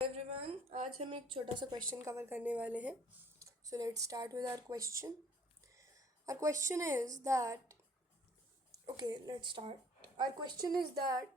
Everyone, आज हम एक छोटा सा क्वेश्चन कवर करने वाले हैं. So let's start with our question. Our question is that okay let's start. Our question is that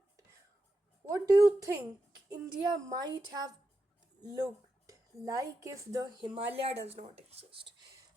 what do you think India might have looked like if the Himalaya does not exist.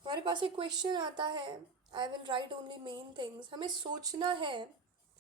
हमारे पास एक question आता है. I will write only main things. हमें सोचना है,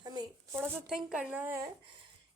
हमें थोड़ा सा थिंक करना है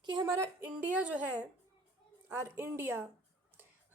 कि हमारा इंडिया जो है, आर इंडिया,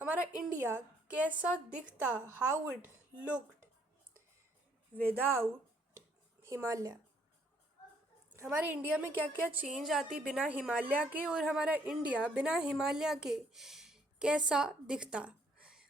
हमारा इंडिया कैसा दिखता, how it looked without Himalaya. हमारे इंडिया में क्या क्या चेंज आती बिना हिमालय के, और हमारा इंडिया बिना हिमालय के कैसा दिखता.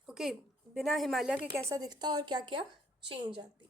ओके, बिना हिमालय के कैसा दिखता और क्या क्या चेंज आती.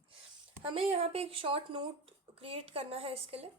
हमें यहाँ पे एक शॉर्ट नोट क्रिएट करना है इसके लिए.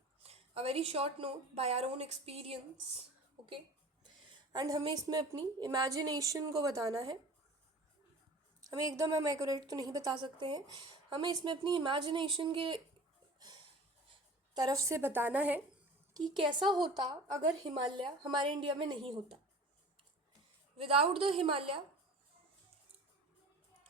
A very short note by our own experience. Okay, and हमें इसमें अपनी इमेजिनेशन को बताना है. हमें एकदम हम एक्यूरेट तो नहीं बता सकते हैं. हमें इसमें अपनी इमेजिनेशन के तरफ से बताना है कि कैसा होता अगर हिमालय हमारे इंडिया में नहीं होता. विदाउट द हिमालय,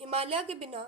हिमालय के बिना,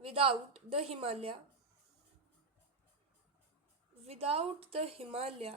without the Himalaya, without the Himalaya.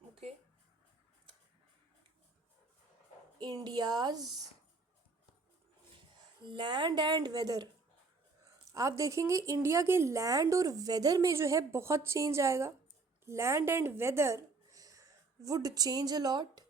Okay, India's land and weather. आप देखेंगे इंडिया के लैंड और वेदर में जो है बहुत चेंज आएगा. Land and weather would change a lot.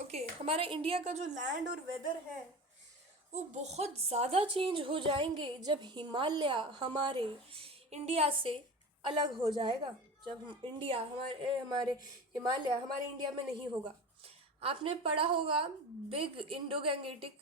Okay, हमारा इंडिया का जो लैंड और वेदर है वो बहुत ज़्यादा चेंज हो जाएंगे जब हिमालय हमारे इंडिया से अलग हो जाएगा. जब इंडिया हमारे हमारे हिमालय हमारे इंडिया में नहीं होगा. आपने पढ़ा होगा बिग इंडो गैंगेटिक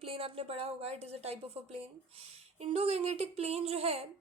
प्लेन. आपने पढ़ा होगा, it is a type of a plain. Indo Gangetic plain जो है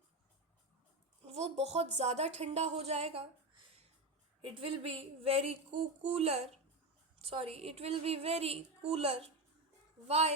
वो बहुत ज़्यादा ठंडा हो जाएगा. It will be very cooler. Sorry, it will be very cooler. Why?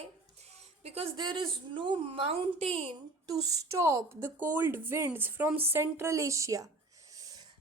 Because there is no mountain to stop the cold winds from Central Asia.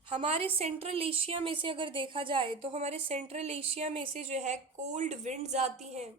हमारे central Asia में से अगर देखा जाए तो हमारे सेंट्रल एशिया में से जो है कोल्ड विंड्स आती हैं,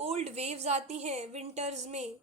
कोल्ड वेव्स आती हैं विंटर्स में.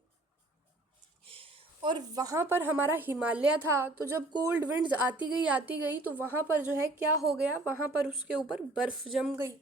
और वहाँ पर हमारा हिमालय था, तो जब कोल्ड विंड्स आती गई तो वहाँ पर जो है क्या हो गया, वहाँ पर उसके ऊपर बर्फ़ जम गई.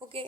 ओके,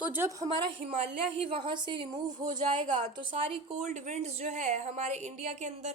तो जब हमारा हिमालय ही वहाँ से रिमूव हो जाएगा तो सारी कोल्ड विंड्स जो है हमारे इंडिया के अंदर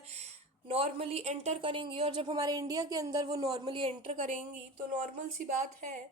नॉर्मली एंटर करेंगी. और जब हमारे इंडिया के अंदर वो नॉर्मली एंटर करेंगी तो नॉर्मल सी बात है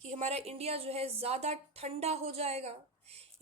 कि हमारा इंडिया जो है ज़्यादा ठंडा हो जाएगा.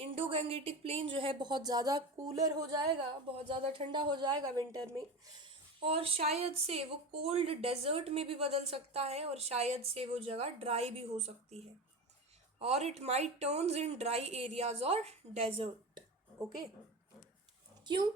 इंडो गैंगेटिक प्लेन जो है बहुत ज़्यादा कूलर हो जाएगा, बहुत ज़्यादा ठंडा हो जाएगा विंटर में. और शायद से वो कोल्ड डेजर्ट में भी बदल सकता है, और शायद से वो जगह ड्राई भी हो सकती है. और it might turns in dry areas और डेजर्ट. ओके, क्यों?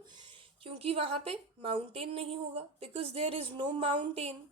क्योंकि वहाँ पे माउंटेन नहीं होगा. Because there is no mountain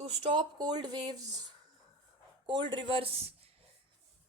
to stop cold waves, cold rivers,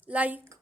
like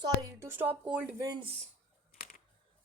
sorry to stop cold winds.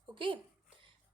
Okay,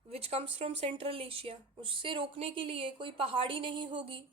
which comes from central Asia. उससे रोकने के लिए कोई पहाड़ी नहीं होगी.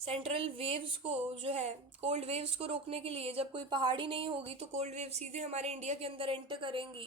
सेंट्रल वेव्स को जो है, कोल्ड वेव्स को रोकने के लिए जब कोई पहाड़ी नहीं होगी तो कोल्ड वेव सीधे हमारे इंडिया के अंदर एंटर करेंगी,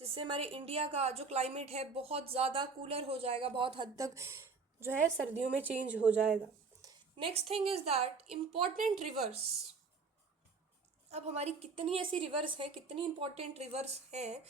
जिससे हमारे इंडिया का जो क्लाइमेट है बहुत ज़्यादा कूलर हो जाएगा, बहुत हद तक जो है सर्दियों में चेंज हो जाएगा. Next thing is that important reverse. अब हमारी कितनी ऐसी रिवर्स हैं, कितनी इंपॉर्टेंट रिवर्स हैं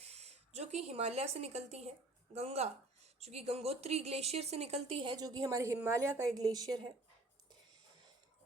जो कि हिमालय से निकलती हैं. गंगा, जो कि गंगोत्री ग्लेशियर से निकलती है, जो कि हमारे हिमालय का एक ग्लेशियर है.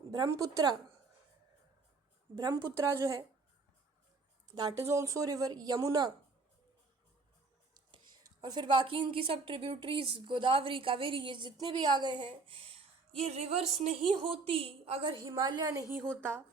ब्रह्मपुत्रा, ब्रह्मपुत्रा जो है that is also river. Yamuna, और फिर बाकी इनकी सब ट्रिब्यूटरीज, गोदावरी, कावेरी, ये जितने भी आ गए हैं, ये रिवर्स नहीं होती अगर हिमालय नहीं होता.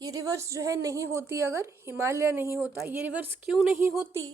ये रिवर्स जो है नहीं होती अगर हिमालय नहीं होता. ये रिवर्स क्यों नहीं होती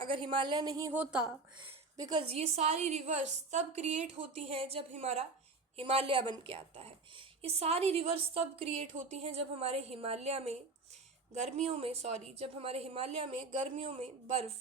अगर हिमालय नहीं होता? बिकॉज ये सारी रिवर्स तब क्रिएट होती हैं जब हमारा हिमालय बन के आता है. ये सारी रिवर्स तब क्रिएट होती हैं जब हमारे हिमालय में गर्मियों में, जब हमारे हिमालय में गर्मियों में बर्फ़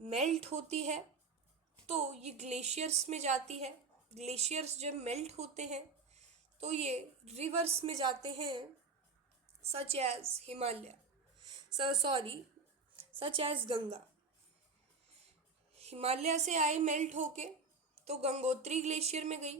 मेल्ट होती है तो ये ग्लेशियर्स में जाती है। ग्लेशियर्स जब मेल्ट होते हैं तो ये रिवर्स में जाते हैं, such as Himalaya, such as Ganga. Himalaya से आई मेल्ट होके तो गंगोत्री ग्लेशियर में गई।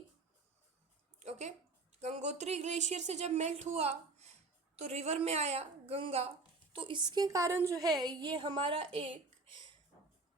ओके, गंगोत्री ग्लेशियर से जब मेल्ट हुआ तो रिवर में आया गंगा। तो इसके कारण जो है ये हमारा एक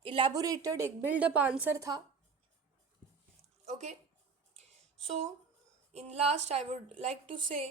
इलेबोरेटेड, एक बिल्डअप आंसर था। Okay, so in last I would like to say,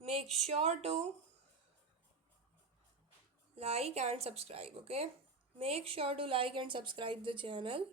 make sure to like and subscribe. Okay, make sure to like and subscribe the channel.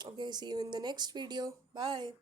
Okay, see you in the next video. Bye.